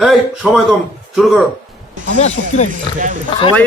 এই সময় কম, শুরু করো। আমি আর শক্তি নাই সবাই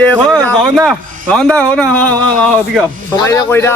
সবাই কইরা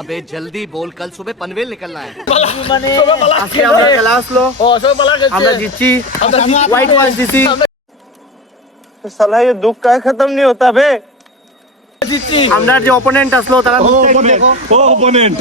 अबे जल्दी बोल, कल सुबह पनवेल निकलना है। মানে আজকে আমরা খেলা আসলো আমরা জিতছি হোয়াইট ওয়াশ দিছি সালা ये दुख का खत्म नहीं होता बे জিতছি আমরা যে অপোনেন্ট আসলো তারা দেখো অপোনেন্ট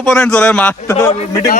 অপোনেন্ট চলে মাঠ মিটিং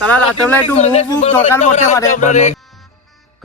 তারা রাতে বেলা একটু মুভ দরকার পড়তে পারে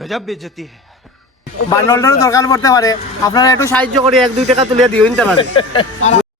गजब बेइज्जती है। বান্ডলটারও দরকার পড়তে পারে আপনারা একটু সাহায্য করে 1-2 টাকা তুলে দিও নিতে পারে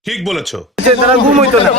ঠিক বলেছো। তারা ঘুম হইতো না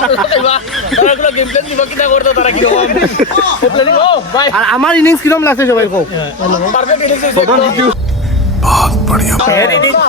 আর আমার ইনিংস কিরম লাগছে সবাই কো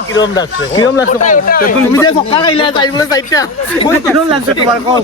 কিরম লাগছে তুমি যে ছক্কা খাইলা তাই বলে সাইডটা কিরম লাগছে তোমার কো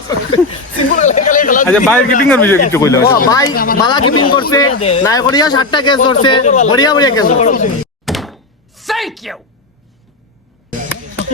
আচ্ছা বাইর কিপিং এর বিষয়ে কিছু কইলা ভাই বালা কিপিং করছে নাই করিয়া 7টা ক্যাচ ধরছে বড়িয়া catch thank you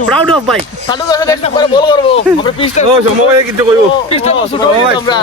proud of ভাই সাডু দাসে একটা করে বল করব আমরা পিচটা ও সময় কিছু কইব পিচটা খুব ছোট হয়ে গেছে আমরা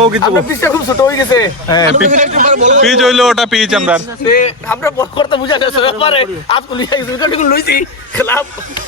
ও কিছু আমরা পিচটা খুব ছোট হয়ে গেছে হ্যাঁ পিচ হইলো ওটা পিচ আমরা আমরা বল করতে বুঝা যাচ্ছে ব্যাপারে আজ কলি উইকেট গুলো লইছি খেলা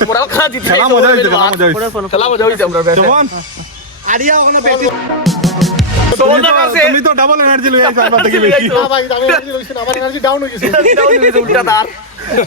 মোরা খেলা জিতে খেলা মজা হইছে খেলা মজা হইছে আমরা জবান আরিয়া ওখানে ব্যাটিং তুমি তো ডাবল এনার্জি লই আইছো আমরা থেকে বেশি ভাই আমি এনার্জি লইছি আমার এনার্জি ডাউন হয়ে গেছে উল্টা তার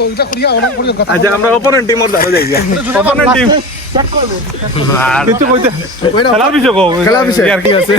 ওটা করিয়া ওরা করিয়া কথা আচ্ছা আমরা অপোনেন্ট টিম ওর ধরে যাই অপোনেন্ট টিম কিছু কইতে খেলা বিষয় কো খেলা বিষয় আর কি আছে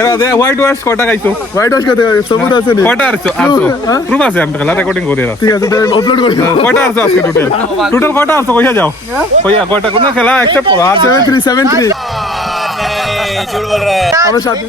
এরা দে হোয়াইট ওয়াশ কটা গাইছো হোয়াইট ওয়াশ করতে সবুজ আছে নি? কটা আরছো প্রুফ আছে আমরা খেলা রেকর্ডিং করে এরা ঠিক আছে, আপলোড করি। কটা আরছো আজকে টোটাল কটা আরছো কইয়া যাও কইয়া কয়টা কোন খেলা অ্যাকসেপ্ট করো আর 73 আমার সাথে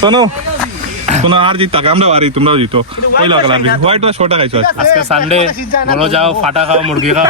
শোনো শোনো আর জিত থাকে আমরা হারি তোমরাও জিতো কইলা খেলা হোয়াইট ওয়াশ কটা গাইছো আজকে সানডে বলো যাও ফাটা খাও মুরগি খাও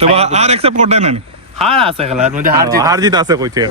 তো আর অ্যাকসেপ্ট করতে না হার আছে খেলার মধ্যে হার জিত আছে কইছে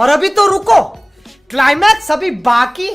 और अभी तो रुको क्लाइमैक्स अभी बाकी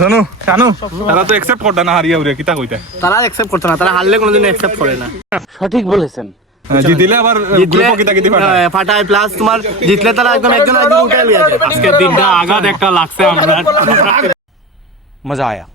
জানো জানো তারা তো অ্যাকসেপ্ট করতে না হারিয়া উড়ে কিতা কইতে তারা অ্যাকসেপ্ট করতে না তারা হারলে কোনোদিন অ্যাকসেপ্ট করে না জিতিলে আবার গ্রুপ কিতা কিতা পাঠায় ফাটায় প্লাস তোমার জিতলে তারা একদম একজন উঠে লিয়া যায় আজকে দিনটা আঘাত একটা লাগছে আমরা मजा आया।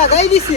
लगाई दिसी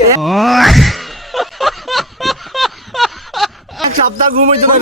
সপ্তাহ ঘুম হইতো না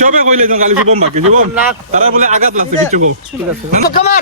সবে কইলে তো কালি জীবন বাকি জীবন তারা বলে আঘাত লাগছে কিছু কো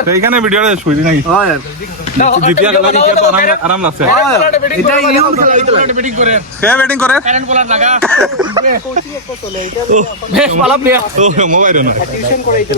তো এখানে ভিডিওটা শুই দিই নাকি হয় জিতিয়া গেল কি তো আরাম লাগছে এটা ইউন খেলা হইতো ব্যাটিং করে কে ব্যাটিং করে কারেন্ট বলার লাগা ও মোবাইল না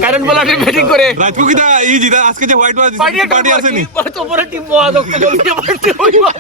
কারেন্ট বলার ব্যাটিং করে রাজকু কিটা এই জিতা আজকে যে হোয়াইট ওয়াশ পার্টি আছে নি তো পরে টিম বয়া দক্তে জলদি মারতে হইবা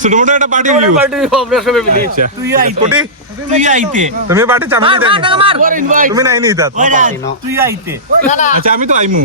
ছোটমোটো একটা পার্টি হইলো পার্টি আমরা সবাই মিলে তুই আইতে তুমি পার্টি চামিয়ে দেন তুমি নাই নি দাদা আচ্ছা আমি তো আইমু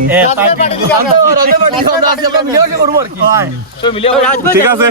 ঠিক আছে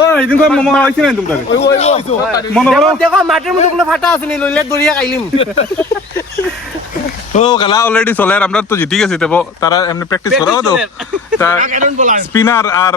ও এইদিন কো মামা আইছে না তোমরা মনে করো দেখো মাটির মধ্যে কোনো ফাটা আছে নি লইলে দড়িয়া খাইলিম ও খেলা অলরেডি চলে আর আমরা তো জিতে গেছি দেবো তারা এমনি প্র্যাকটিস করাও তো স্পিনার আর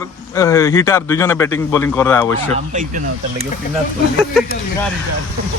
হিটার দুইজনে ব্যাটিং বোলিং করে অবশ্য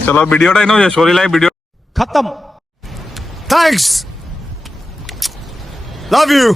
চলো ভিডিওটা ইনো শরীলাই ভিডিও থ্যাঙ্কস, লাভ ইউ।